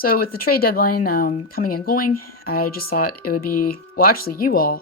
So with the trade deadline coming and going, I just thought it would be, well, actually you all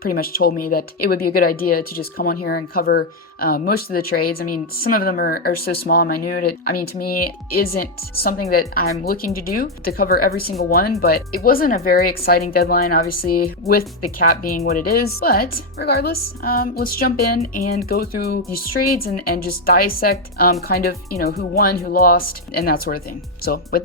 pretty much told me that it would be a good idea to just come on here and cover most of the trades. I mean, some of them are so small and minute. To me, isn't something that I'm looking to do, to cover every single one, but it wasn't a very exciting deadline, obviously, with the cap being what it is. But regardless, let's jump in and go through these trades and just dissect kind of, who won, who lost, and that sort of thing. So with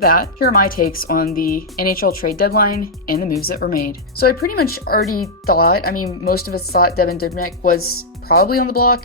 that, here are my takes on the NHL trade deadline and the moves that were made. So I pretty much already thought, most of us thought Dubnyk was probably on the block,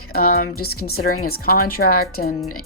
just considering his contract and,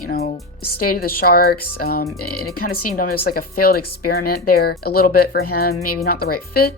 state of the Sharks. It kind of seemed almost like a failed experiment there a little bit for him, maybe not the right fit.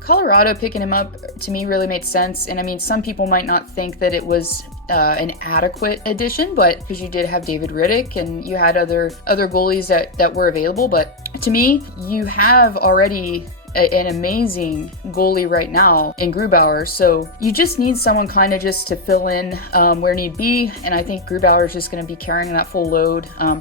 Colorado picking him up to me really made sense. And some people might not think that it was an adequate addition, but because you did have David Riddick and you had other goalies that were available. But to me, you have already an amazing goalie right now in Grubauer, so you just need someone kind of just to fill in where need be, and I think Grubauer is just going to be carrying that full load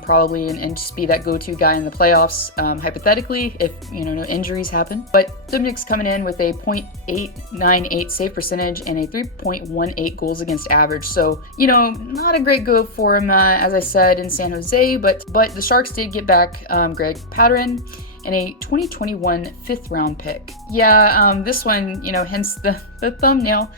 probably and just be that go-to guy in the playoffs, hypothetically, if no injuries happen. But Dubnyk's coming in with a .898 save percentage and a 3.18 goals against average, so not a great go for him, as I said, in San Jose, but the Sharks did get back Greg Pateryn and a 2021 5th-round pick. Yeah, this one, hence the thumbnail.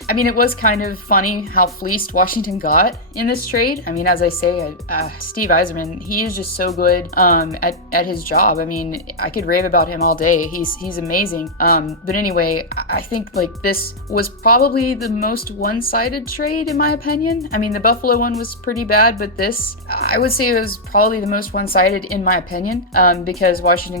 It was kind of funny how fleeced Washington got in this trade. As I say, Steve Yzerman, he is just so good at his job. I could rave about him all day. He's amazing. But anyway, I think this was probably the most one-sided trade in my opinion. The Buffalo one was pretty bad, but this, I would say it was probably the most one-sided in my opinion, because Washington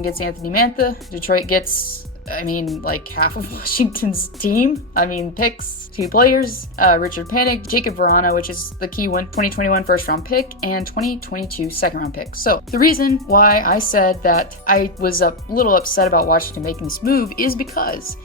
gets Anthony Mantha, Detroit gets half of Washington's team. Picks, 2 players, Richard Panik, Jacob Verana, which is the key one, 2021 first-round pick, and 2022 second-round pick. So the reason why I said that I was a little upset about Washington making this move is because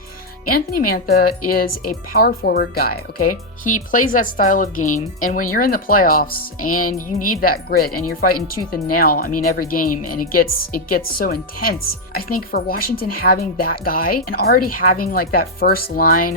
Anthony Mantha is a power forward guy, okay? He plays that style of game, and when you're in the playoffs and you need that grit and you're fighting tooth and nail, every game, and it gets so intense. I think for Washington having that guy and already having that first line,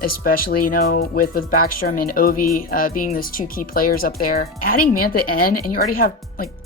especially, with Backstrom and Ovi being those 2 key players up there, adding Mantha in, and you already have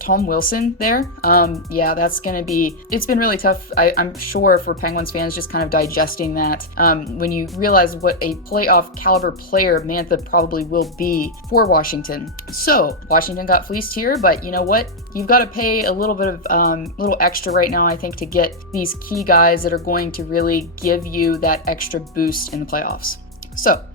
Tom Wilson there, that's gonna be, it's been really tough, I'm sure, for Penguins fans just kind of digesting that. When you realize what a playoff caliber player Mantha probably will be for Washington. So Washington got fleeced here, but you know what? You've got to pay a little bit of little extra right now, I think, to get these key guys that are going to really give you that extra boost in the playoffs. So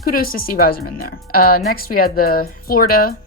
kudos to Steve Yzerman there. Next, we had the Florida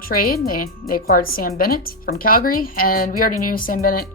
trade. They acquired Sam Bennett from Calgary, and we already knew Sam Bennett.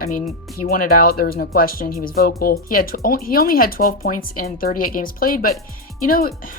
He wanted out. There was no question. He was vocal. He only had 12 points in 38 games played, but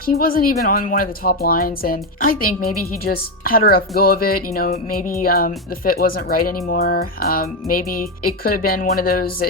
he wasn't even on one of the top lines, and I think maybe he just had a rough go of it. Maybe the fit wasn't right anymore. Maybe it could have been one of those,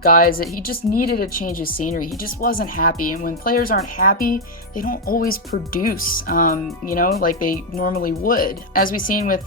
guys that he just needed a change of scenery. He just wasn't happy, and when players aren't happy, they don't always produce, like they normally would, as we've seen with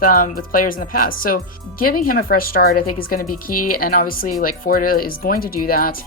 players in the past. So giving him a fresh start, I think, is going to be key, and obviously, Florida is going to do that.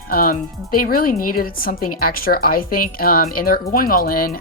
They really needed something extra, I think, and they're going all in,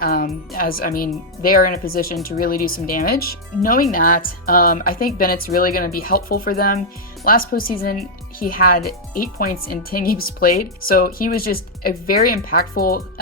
they are in a position to really do some damage. Knowing that, I think Bennett's really going to be helpful for them. Last postseason, he had 8 points in 10 games played, so he was just a very impactful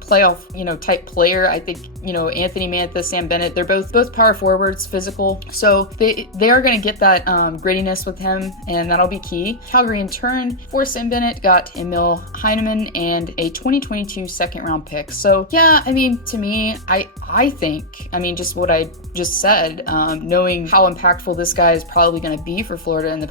playoff, type player. I think, Anthony Mantha, Sam Bennett, they're both power forwards, physical, so they are going to get that grittiness with him, and that'll be key. Calgary, in turn, for Sam Bennett, got Emil Heineman and a 2022 second-round pick. So yeah, to me, I think, just what I just said, knowing how impactful this guy is probably going to be for Florida in the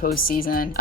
postseason,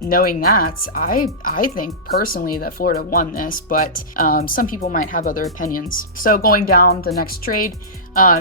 knowing that, I think personally that Florida won this, but some people might have other opinions. So going down the next trade,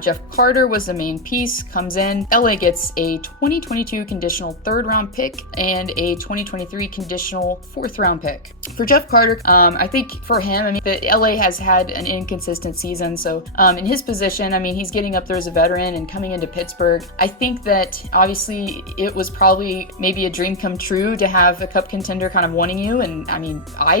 Jeff Carter was the main piece, comes in. LA gets a 2022 conditional 3rd-round pick and a 2023 conditional 4th-round pick. For Jeff Carter, I think for him, LA has had an inconsistent season, so in his position, I mean, he's getting up there as a veteran and coming into Pittsburgh. I think that obviously it was probably maybe a dream come true to have a cup contender kind of wanting you. And I mean, I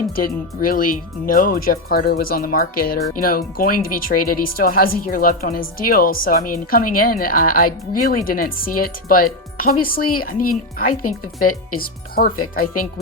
didn't really know Jeff Carter was on the market or, going to be traded. He still has a year left on his deal. So, I mean, coming in, I really didn't see it. But obviously, I mean, I think the fit is perfect. I think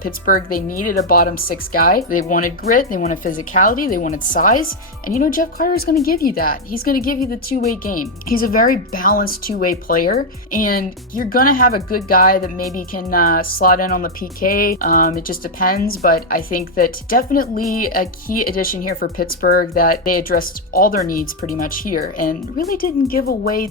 Pittsburgh, they needed a bottom six guy. They wanted grit, they wanted physicality, they wanted size. And Jeff Carter is going to give you that. He's going to give you the two-way game. He's a very balanced two-way player, and you're going to have a good guy that maybe can slot in on the PK. It just depends, but I think that definitely a key addition here for Pittsburgh, that they addressed all their needs pretty much here and really didn't give away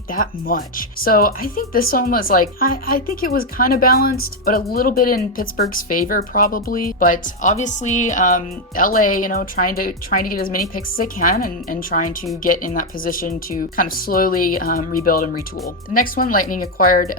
that much. So I think this one was I think it was kind of balanced, but a little bit in Pittsburgh's favor probably. But obviously LA, trying to get as many picks as they can and trying to get in that position to kind of slowly rebuild and retool. The next one, Lightning acquired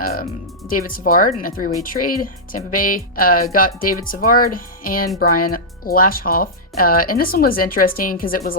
David Savard in a three-way trade. Tampa Bay got David Savard and Brian Lashoff. And this one was interesting because it was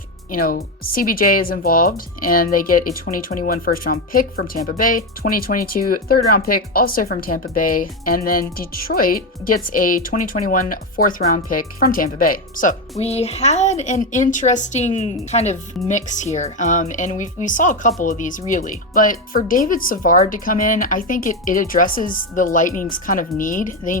CBJ is involved, and they get a 2021 first-round pick from Tampa Bay, 2022 third-round pick also from Tampa Bay, and then Detroit gets a 2021 fourth-round pick from Tampa Bay. So we had an interesting kind of mix here, and we saw a couple of these really. But for David Savard to come in, I think it addresses the Lightning's kind of need. They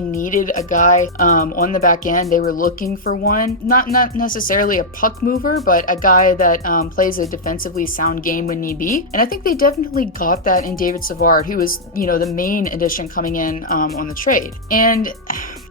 needed a guy on the back end. They were looking for one, not necessarily a puck mover, but a guy that plays a defensively sound game when need be. And I think they definitely got that in David Savard, who was, the main addition coming in on the trade. And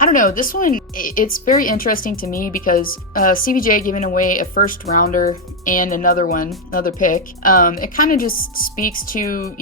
I don't know, this one, it's very interesting to me because CBJ giving away a first rounder and another pick. It kind of just speaks to,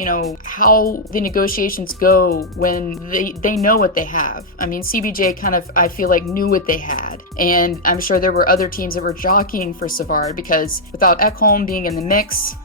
how the negotiations go when they know what they have. I mean, CBJ kind of, I feel like, knew what they had. And I'm sure there were other teams that were jockeying for Savard because without Ekholm being in the mix,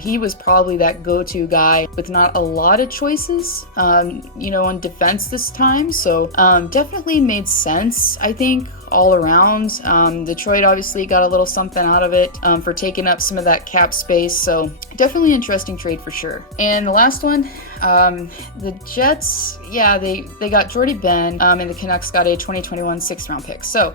he was probably that go-to guy with not a lot of choices, on defense this time. So definitely made sense, I think, all around. Detroit obviously got a little something out of it for taking up some of that cap space. So definitely interesting trade for sure. And the last one, the Jets, they got Jordie Benn, and the Canucks got a 2021 sixth-round pick. So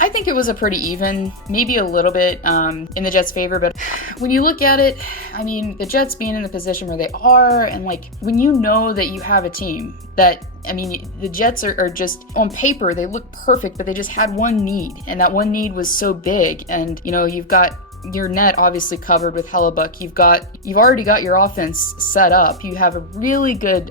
I think it was a pretty even, maybe a little bit in the Jets' favor. But when you look at it, I mean, the Jets being in the position where they are, and when you know that you have a team that, I mean, the Jets are just, on paper, they look perfect, but they just had one need, and that one need was so big. And, you've got your net obviously covered with Hellebuck. You've already got your offense set up. You have a really good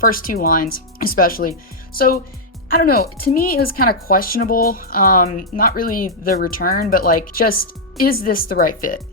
first two lines, especially. So I don't know. To me, it was kind of questionable. Not really the return, but just, is this the right fit?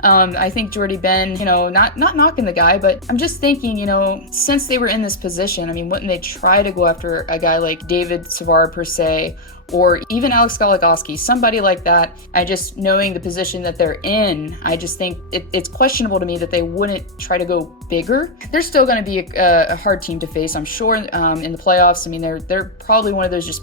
I think Jordie Benn, not knocking the guy, but I'm just thinking, since they were in this position, I mean, wouldn't they try to go after a guy like David Savard per se, or even Alex Goligoski, somebody like that? I just, knowing the position that they're in, I just think it's questionable to me that they wouldn't try to go bigger. They're still going to be a hard team to face, I'm sure, in the playoffs. I mean, they're probably one of those just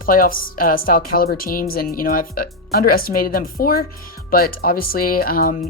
playoffs style caliber teams, and I've underestimated them before, but obviously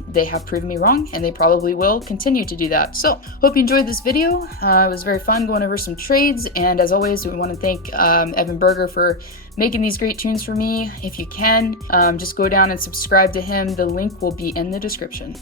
they have proven me wrong, and they probably will continue to do that. So hope you enjoyed this video. It was very fun going over some trades, and as always, we want to thank Evan Berger for making these great tunes for me. If you can, just go down and subscribe to him. The link will be in the description.